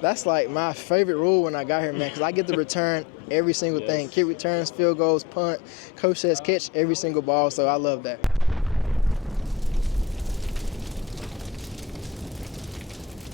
That's like my favorite rule when I got here, man, because I get to return every single thing. Kick returns, field goals, punt. Coach says catch every single ball, so I love that.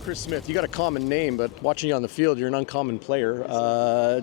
Chris Smith, you got a common name, but watching you on the field, you're an uncommon player.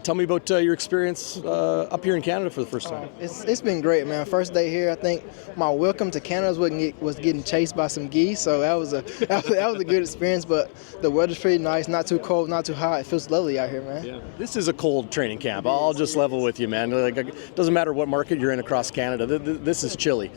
Tell me about your experience up here in Canada for the first time. It's been great, man. First day here, I think my welcome to Canada was getting chased by some geese, so that was a good experience. But the weather's pretty nice, not too cold, not too hot. It feels lovely out here, man. Yeah. This is a cold training camp. I'll just level with you, man. Like, it doesn't matter what market you're in across Canada. This is chilly.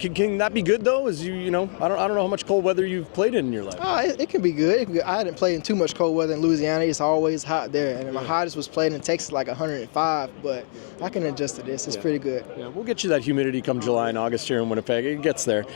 Can that be good though? As you know, I don't know how much cold weather you've played in your life. It can be good. I hadn't played in too much cold weather in Louisiana. It's always hot there, and my hottest was played in Texas, like 105. But I can adjust to this. It's pretty good. Yeah, we'll get you that humidity come July and August here in Winnipeg. It gets there.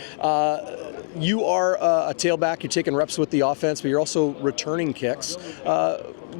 You are a tailback. You're taking reps with the offense, but you're also returning kicks.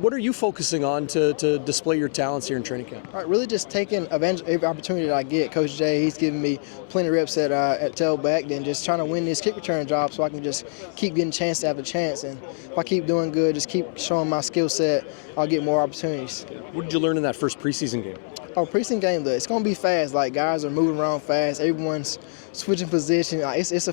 What are you focusing on to display your talents here in training camp? All right, really just taking advantage of every opportunity that I get. Coach Jay, he's giving me plenty of reps at tailback, then just trying to win this kick return job so I can just keep getting chance after chance. And if I keep doing good, just keep showing my skill set, I'll get more opportunities. What did you learn in that first preseason game? Preseason game, it's going to be fast. Like, guys are moving around fast. Everyone's switching position. It's a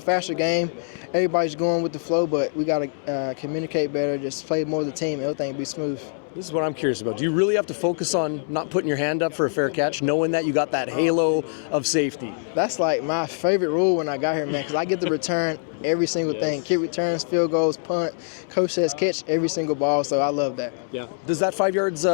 faster game. Everybody's going with the flow, but we got to communicate better, just play more of the team. Everything will be smooth. This is what I'm curious about. Do you really have to focus on not putting your hand up for a fair catch, knowing that you got that halo of safety? That's like my favorite rule when I got here, man, because I get to return every single thing. Kick returns, field goals, punt. Coach says catch every single ball, so I love that. Yeah. Does that 5 yards,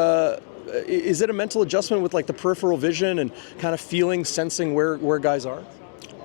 is it a mental adjustment with like the peripheral vision and kind of feeling, sensing where guys are?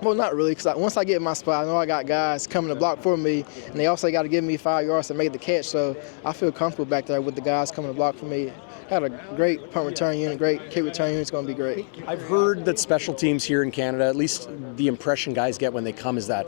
Well, not really, because once I get in my spot, I know I got guys coming to block for me, and they also got to give me 5 yards to make the catch, so I feel comfortable back there with the guys coming to block for me. Had a great punt return unit, great kick return unit. It's going to be great. I've heard that special teams here in Canada, at least the impression guys get when they come is that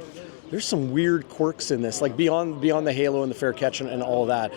there's some weird quirks in this, like beyond the halo and the fair catch and all of that.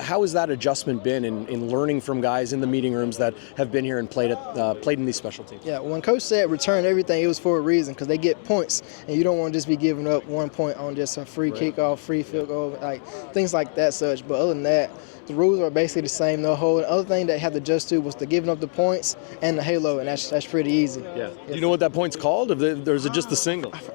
How has that adjustment been in learning from guys in the meeting rooms that have been here and played in these special teams? Yeah, when Coach said return everything, it was for a reason, because they get points, and you don't want to just be giving up 1 point on just a free kickoff, free field goal, like things like that such. But other than that, the rules are basically the same. The other thing they had to adjust to was the giving up the points and the halo, and that's pretty easy. Yeah. Do you know what that point's called, or is it just the single?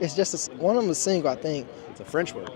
It's just one of them is single, I think. It's a French word.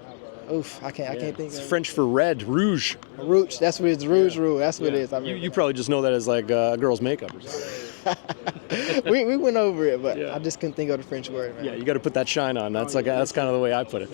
Oof, I can't think it's of it. French for red, rouge. Rouge, that's what it is, the rouge rule. That's what it is. You probably just know that as like girl's makeup or something. we went over it, but I just couldn't think of the French word, man. Yeah, you got to put that shine on. That's kind of the way I put it.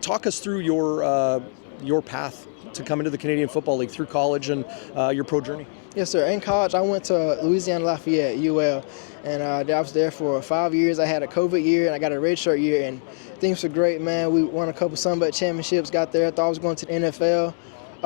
Talk us through your path to come into the Canadian Football League through college and your pro journey. Yes, sir. In college, I went to Louisiana Lafayette, UL, and I was there for 5 years. I had a COVID year, and I got a redshirt year, and things were great, man. We won a couple Sunbelt championships, got there. I thought I was going to the NFL.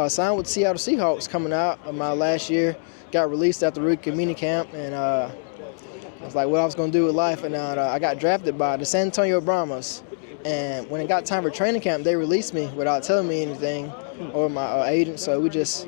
Signed with the Seattle Seahawks coming out of my last year. Got released after rookie mini camp, and I was like, what I was going to do with life, and I got drafted by the San Antonio Brahmas. And when it got time for training camp, they released me without telling me anything or my agent, so we just...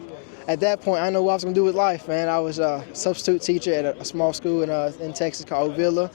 At that point, I know what I was going to do with life, man. I was a substitute teacher at a small school in Texas called Villa.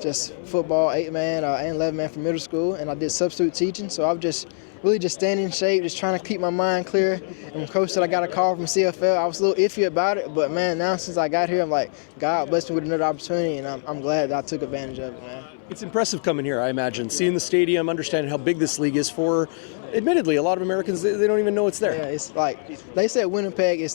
Just football, 8-man and 11-man for middle school, and I did substitute teaching. So I was just really just staying in shape, just trying to keep my mind clear. And when Coach said I got a call from CFL, I was a little iffy about it. But, man, now since I got here, I'm like, God blessed me with another opportunity, and I'm glad that I took advantage of it, man. It's impressive coming here, I imagine. Seeing the stadium, understanding how big this league is for, admittedly, a lot of Americans, they don't even know it's there. Yeah, it's like, they said Winnipeg is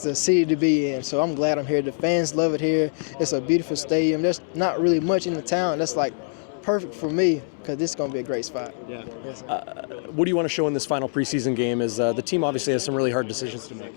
the city to be in, so I'm glad I'm here. The fans love it here. It's a beautiful stadium. There's not really much in the town. That's like perfect for me, because this is going to be a great spot. Yeah. Yes. What do you want to show in this final preseason game? Is the team obviously has some really hard decisions to make.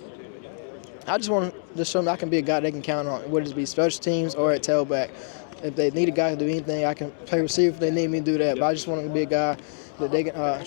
I just want to show them I can be a guy they can count on, whether it be special teams or at tailback. If they need a guy to do anything, I can play receiver if they need me to do that. But I just want to be a guy that they can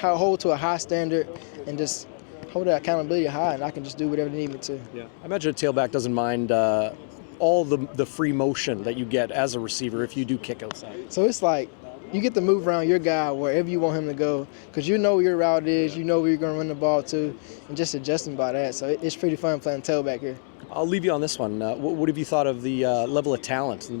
hold to a high standard and just hold that accountability high, and I can just do whatever they need me to. Yeah. I imagine a tailback doesn't mind all the free motion that you get as a receiver if you do kick outside. So it's like you get to move around your guy wherever you want him to go, because you know where your route is, you know where you're going to run the ball to, and just adjusting by that. So it's pretty fun playing tailback here. I'll leave you on this one. What have you thought of the level of talent and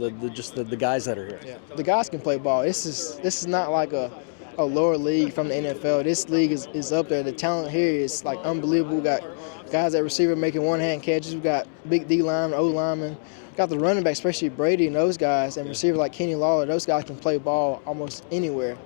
the guys that are here? Yeah. The guys can play ball. This is not like a a lower league from the NFL. This league is up there. The talent here is like unbelievable. We got guys at receiver making one-hand catches. We got big D linemen, O linemen. Got the running back, especially Brady and those guys, and receiver like Kenny Lawler. Those guys can play ball almost anywhere,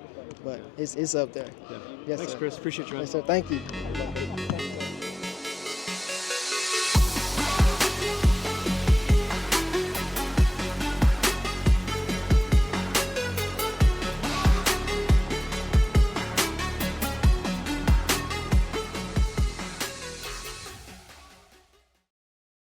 but it's up there. Yeah. Yes, Thanks, sir. Chris. Appreciate you, man. Yes, sir. Thank you.